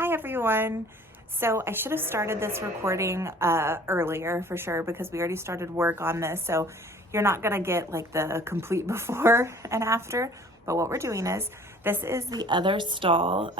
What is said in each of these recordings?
Hi everyone. So I should have started this recording earlier for sure because we already started work on this. So you're not gonna get like the complete before and after. But what we're doing is, this is the other stall,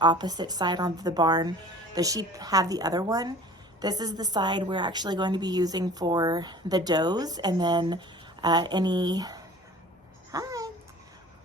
opposite side of the barn. The sheep have the other one. This is the side we're actually going to be using for the does, and then hi,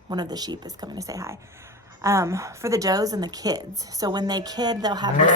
one of the sheep is coming to say hi. For the does and the kids. So when they kid, they'll have this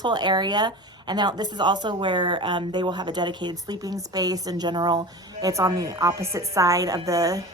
whole area. And this is also where they will have a dedicated sleeping space in general. It's on the opposite side of the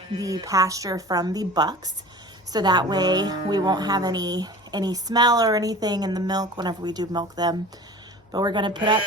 pasture from the bucks. So that way we won't have any smell or anything in the milk whenever we do milk them. But we're going to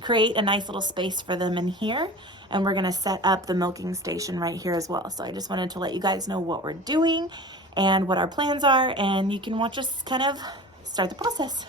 create a nice little space for them in here. And we're gonna set up the milking station right here as well. So I just wanted to let you guys know what we're doing and what our plans are, and you can watch us kind of start the process.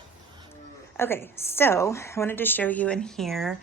Okay, so I wanted to show you in here.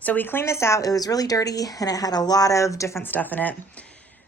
So we cleaned this out. It was really dirty and it had a lot of different stuff in it.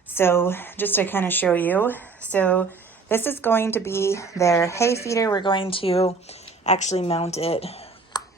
So just to kind of show you. So this is going to be their hay feeder. We're going to actually mount it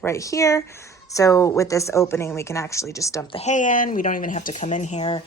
right here. So with this opening, we can actually just dump the hay in. We don't even have to come in here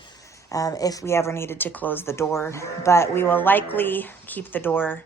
if we ever needed to close the door, but we will likely keep the door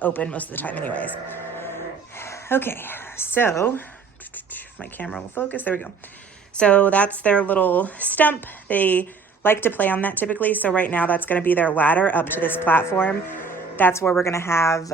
open most of the time anyways. Okay, so if my camera will focus, there we go. So that's their little stump. They like to play on that typically. So right now that's gonna be their ladder up to this platform. That's where we're gonna have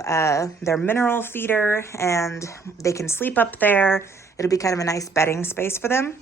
their mineral feeder, and they can sleep up there. It'll be kind of a nice bedding space for them.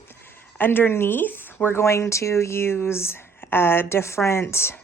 Underneath, we're going to use different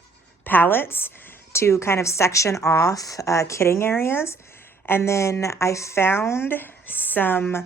pallets to kind of section off kidding areas. And then I found some,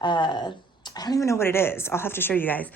I don't even know what it is. I'll have to show you guys.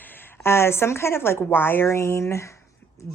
Some kind of like wiring,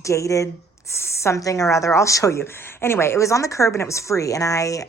gated something or other. I'll show you. Anyway, it was on the curb and it was free. And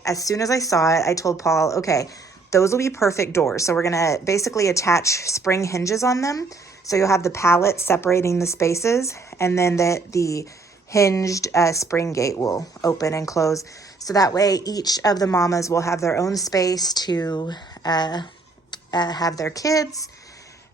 as soon as I saw it, I told Paul, okay, those will be perfect doors. So we're going to basically attach spring hinges on them. So you'll have the pallet separating the spaces, and then the hinged spring gate will open and close. So that way each of the mamas will have their own space to have their kids,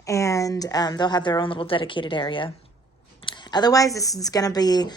and they'll have their own little dedicated area. Otherwise, this is going to be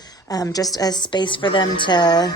just a space for them to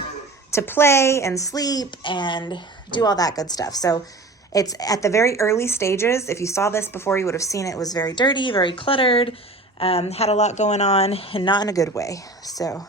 play and sleep and do all that good stuff. So it's at the very early stages. If you saw this before, you would have seen it was very dirty, very cluttered, had a lot going on, and not in a good way. So,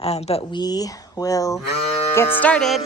but we will get started.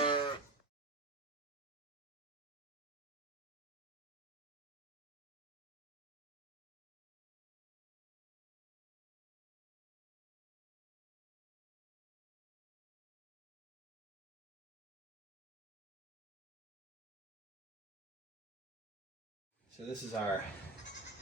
So this is our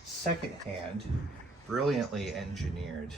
second-hand, brilliantly engineered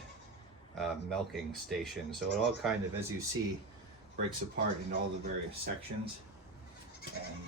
milking station. So it all kind of, as you see, breaks apart into all the various sections. And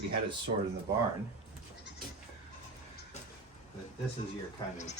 we had it stored in the barn. But this is your kind of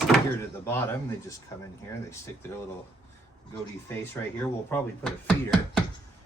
secured at the bottom. They just come in here, they stick their little goatee face right here. We'll probably put a feeder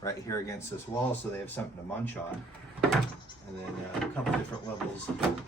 right here against this wall so they have something to munch on. And then a couple different levels of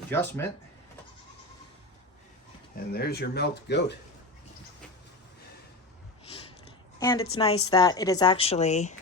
adjustment. And there's your milked goat. And it's nice that it is actually,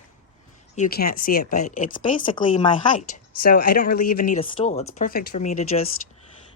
you can't see it, but it's basically my height. So I don't really even need a stool. It's perfect for me to just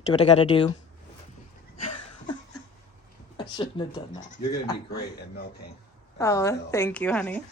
do what I gotta do. I shouldn't have done that. You're gonna be great at milking. Oh, thank you, honey.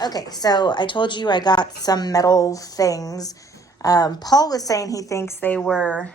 Okay, so I told you I got some metal things. Paul was saying he thinks they were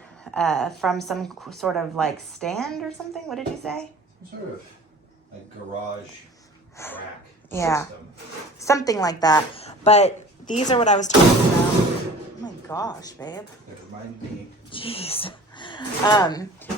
from some sort of like stand or something. What did you say? Some sort of like garage rack system. Something like that. But these are what I was talking about. Oh my gosh, babe. That reminds me. Jeez.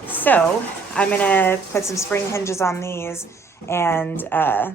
So I'm gonna put some spring hinges on these, and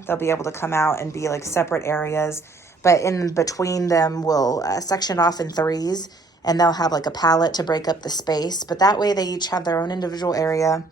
they'll be able to come out and be like separate areas. But in between them, we'll section off in threes, and they'll have like a pallet to break up the space. But that way they each have their own individual area.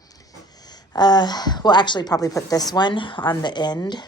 We'll actually probably put this one on the end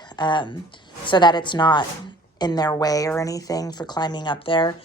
so that it's not in their way or anything for climbing up there.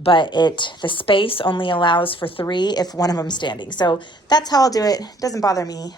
But the space only allows for 3 if one of them's standing. So that's how I'll do it. Doesn't bother me.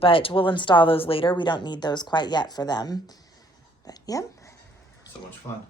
But we'll install those later. We don't need those quite yet for them. But yeah. So much fun.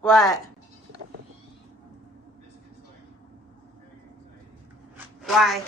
What? Why?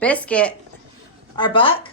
Biscuit. Our buck?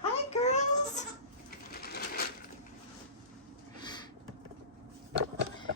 Hi, girls.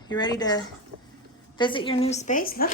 You ready to visit your new space? Look.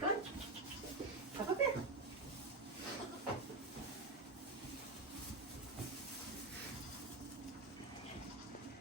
Come on. Up there.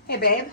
Hey, babe.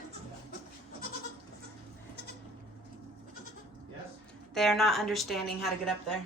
Yes? They're not understanding how to get up there.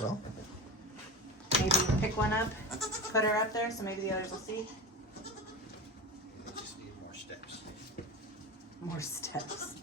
Well, Maybe pick one up, put her up there so maybe the others will see. we just need more steps. More steps.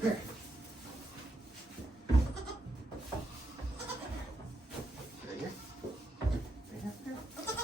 Here. Right here. Right here.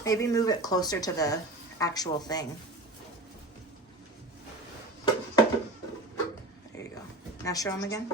Maybe move it closer to the actual thing. There you go. Now show them again.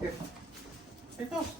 Here. Here it goes.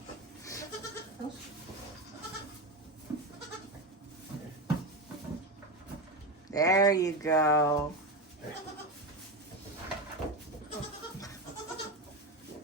There you go.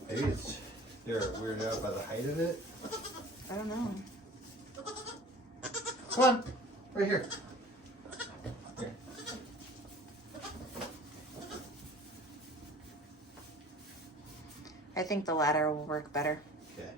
Maybe they're weirded out by the height of it. I don't know. Come on, right here. Here. I think the ladder will work better. Okay.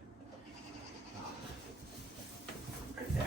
Right now.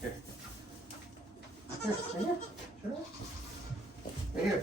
Here. Here, right here. Sure. Right here.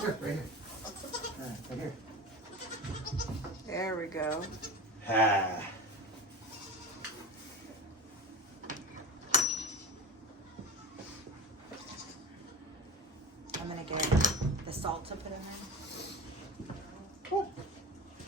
Here, right here. Right here. There we go. Ah. I'm gonna get the salt to put in there. Cool.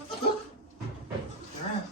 Cool. There.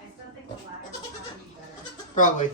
I still think the ladder will probably be better. Probably.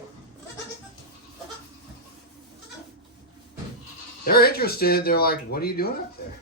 They're interested. They're like, what are you doing up there?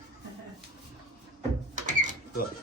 Look.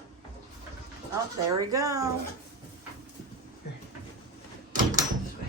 Oh, there we go. Here. This way.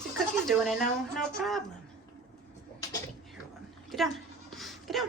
See, Cookie's doing it, no problem. Here, one. Get down. Get down.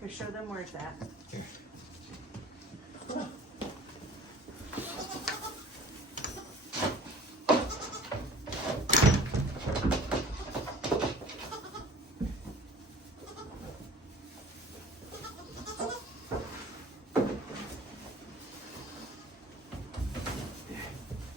Here, show them where it's at. Here.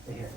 Here.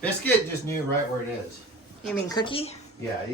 Biscuit just knew right where it is. You mean Cookie? Yeah,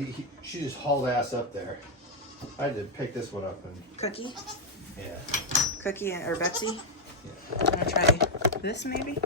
she just hauled ass up there. I had to pick this one up and Cookie? yeah. Cookie or Betsy? Yeah. I'm gonna try this maybe.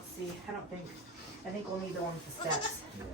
let's see. I think we'll need the one with the steps. Yeah.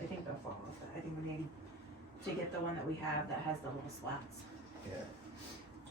I think they'll fall off that. I think we need to get the one that we have that has the little slats. Yeah.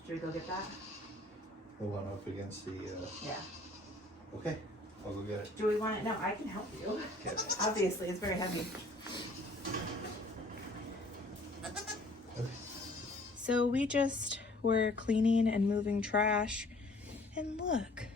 Should we go get that? The one up against the, Yeah. okay, I'll go get it. Do we want it? No, I can help you. Okay. Obviously, it's very heavy. Okay. So we just were cleaning and moving trash, and look,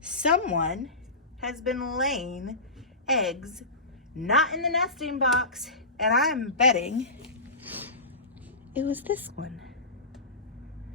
someone has been laying eggs not in the nesting box, and I'm betting it was this one.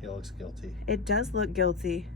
He looks guilty. It does look guilty.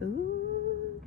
Ooh.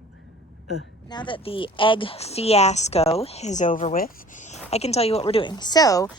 Now that the egg fiasco is over with, I can tell you what we're doing. So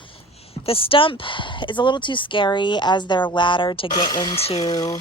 the stump is a little too scary as their ladder to get into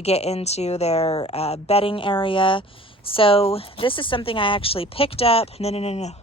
their bedding area. So this is something I actually picked up. No.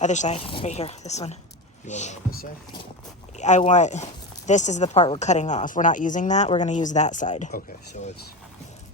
Other side, right here, this one. You want it on this side? This is the part we're cutting off. We're not using that. We're going to use that side. Okay, so it's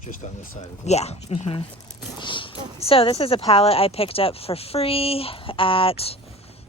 just on this side of the Yeah. Mm-hmm. So this is a pallet I picked up for free at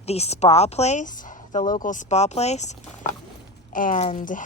the spa place, the local spa place. And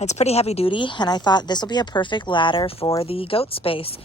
it's pretty heavy duty. And I thought this will be a perfect ladder for the goat space.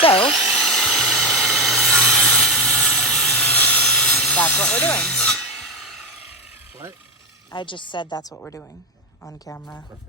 So that's what we're doing. What? I just said that's what we're doing on camera. Perfect.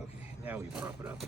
Okay, now we prop it up.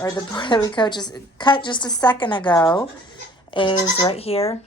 Or the board that we cut just a second ago is right here.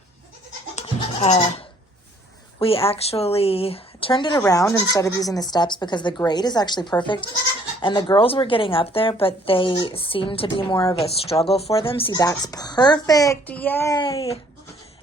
We actually turned it around instead of using the steps because the grade is actually perfect. And the girls were getting up there, but they seemed to be more of a struggle for them. See, that's perfect. Yay.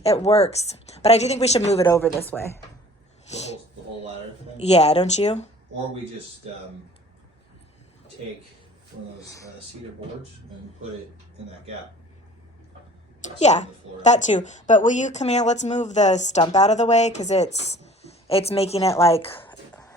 It works. But I do think we should move it over this way. The whole ladder thing? Yeah, don't you? Or we just take one of those cedar boards and put it in that gap. Yeah, that too. But will you come here? Let's move the stump out of the way because it's making it like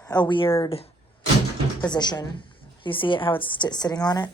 a weird position. You see it, how it's sitting on it?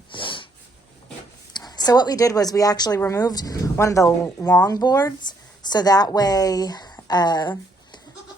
So what we did was we actually removed one of the long boards so that way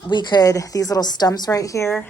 we could, these little stumps right here,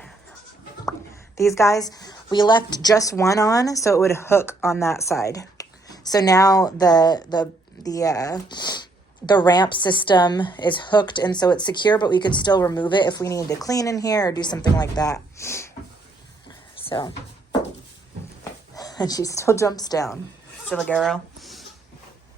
these guys, we left just one on so it would hook on that side. So now the ramp system is hooked and so it's secure, but we could still remove it if we needed to clean in here or do something like that. So, and she still jumps down, silly girl.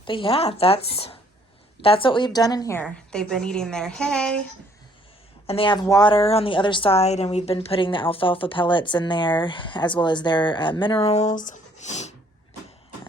But yeah, that's what we've done in here. They've been eating their hay and they have water on the other side, and we've been putting the alfalfa pellets in there as well as their minerals.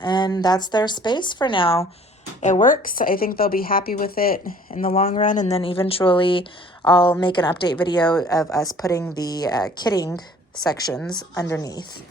And that's their space for now. It works. I think they'll be happy with it in the long run. And then eventually I'll make an update video of us putting the kitting sections underneath.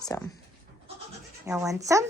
So, y'all want some?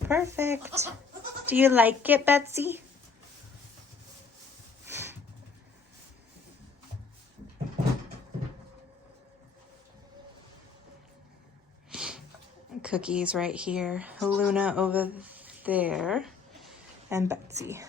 Perfect. Do you like it, Betsy? Cookies right here. Luna over there. And Betsy.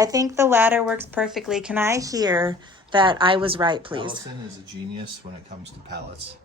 I think the ladder works perfectly. Can I hear that I was right, please? Allison is a genius when it comes to pallets.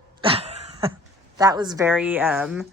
That was very an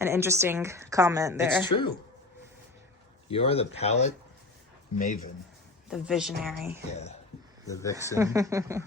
interesting comment there. It's true. You're the pallet maven. The visionary. Yeah. The vixen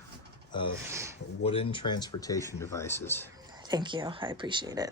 of wooden transportation devices. Thank you. I appreciate it.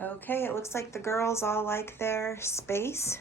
Okay, it looks like the girls all like their space.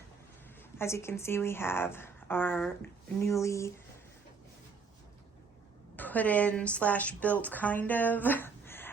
As you can see, we have our newly put in / built kind of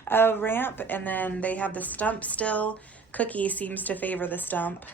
a ramp, and then they have the stump still. Cookie seems to favor the stump,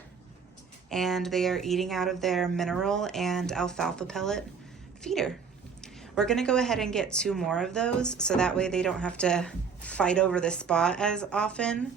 and they are eating out of their mineral and alfalfa pellet feeder. We're gonna go ahead and get 2 more of those so that way they don't have to fight over the spot as often.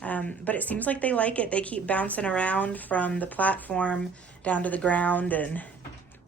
But it seems like they like it. They keep bouncing around from the platform down to the ground, and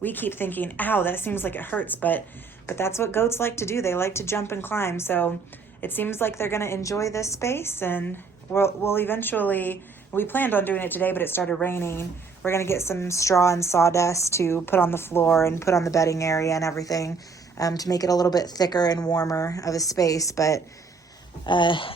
we keep thinking, ow, that seems like it hurts, but that's what goats like to do. They like to jump and climb. So it seems like they're gonna enjoy this space, and we'll eventually, we planned on doing it today, but it started raining. We're gonna get some straw and sawdust to put on the floor and put on the bedding area and everything, to make it a little bit thicker and warmer of a space. But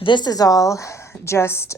this is all just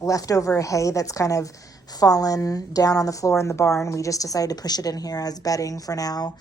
leftover hay that's kind of fallen down on the floor in the barn. We just decided to push it in here as bedding for now.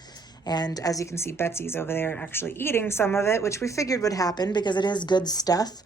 And as you can see, Betsy's over there actually eating some of it, which we figured would happen because it is good stuff.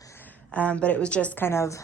But it was just kind of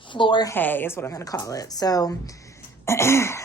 floor hay is what I'm going to call it. So,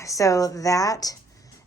so that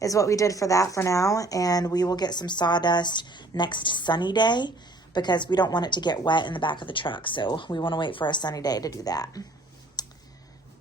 is what we did for that for now. And we will get some sawdust next sunny day, because we don't want it to get wet in the back of the truck. So we want to wait for a sunny day to do that.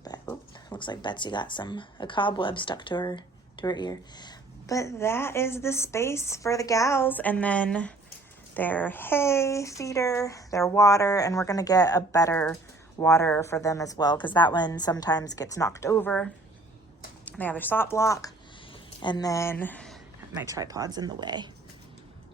But looks like Betsy got a cobweb stuck to her ear. But that is the space for the gals. And then their hay feeder, their water, and we're going to get a better water for them as well, because that one sometimes gets knocked over. They have their salt block, and then my tripod's in the way.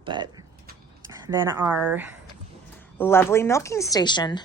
But then our lovely milking station.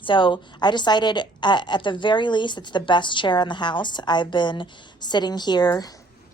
So I decided at the very least, it's the best chair in the house. I've been sitting here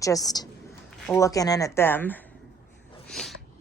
just looking in at them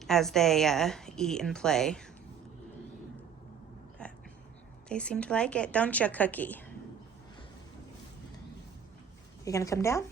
as they eat and play. But they seem to like it, don't you, Cookie? You gonna come down?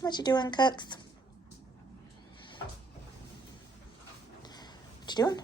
What you doing, Cooks? What you doing?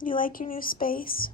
You like your new space?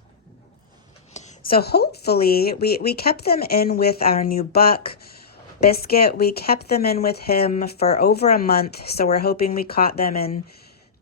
So hopefully, we kept them in with our new buck, Biscuit. We kept them in with him for over a month, so we're hoping we caught them in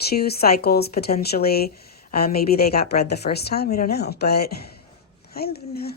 2 cycles potentially. Maybe they got bred the first time. We don't know, but I don't know.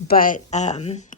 But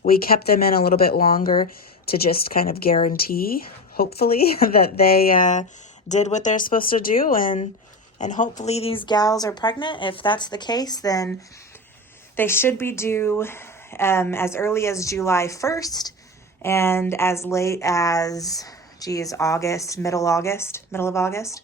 we kept them in a little bit longer to just kind of guarantee, hopefully, that they did what they're supposed to do, and hopefully these gals are pregnant. If that's the case, then they should be due as early as July 1st and as late as, August, middle of August.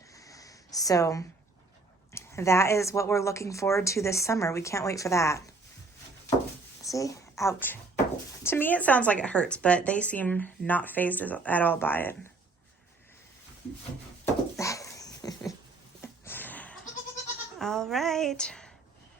So that is what we're looking forward to this summer. We can't wait for that. See? Ouch. To me, it sounds like it hurts, but they seem not fazed at all by it. All right.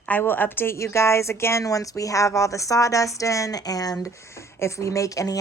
I will update you guys again once we have all the sawdust in, and if we make any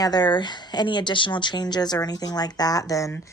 additional changes or anything like that, then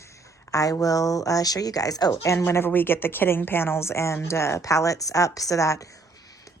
I will show you guys. Oh, and whenever we get the kitting panels and pallets up so that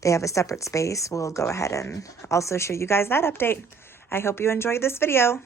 they have a separate space, we'll go ahead and also show you guys that update. I hope you enjoyed this video.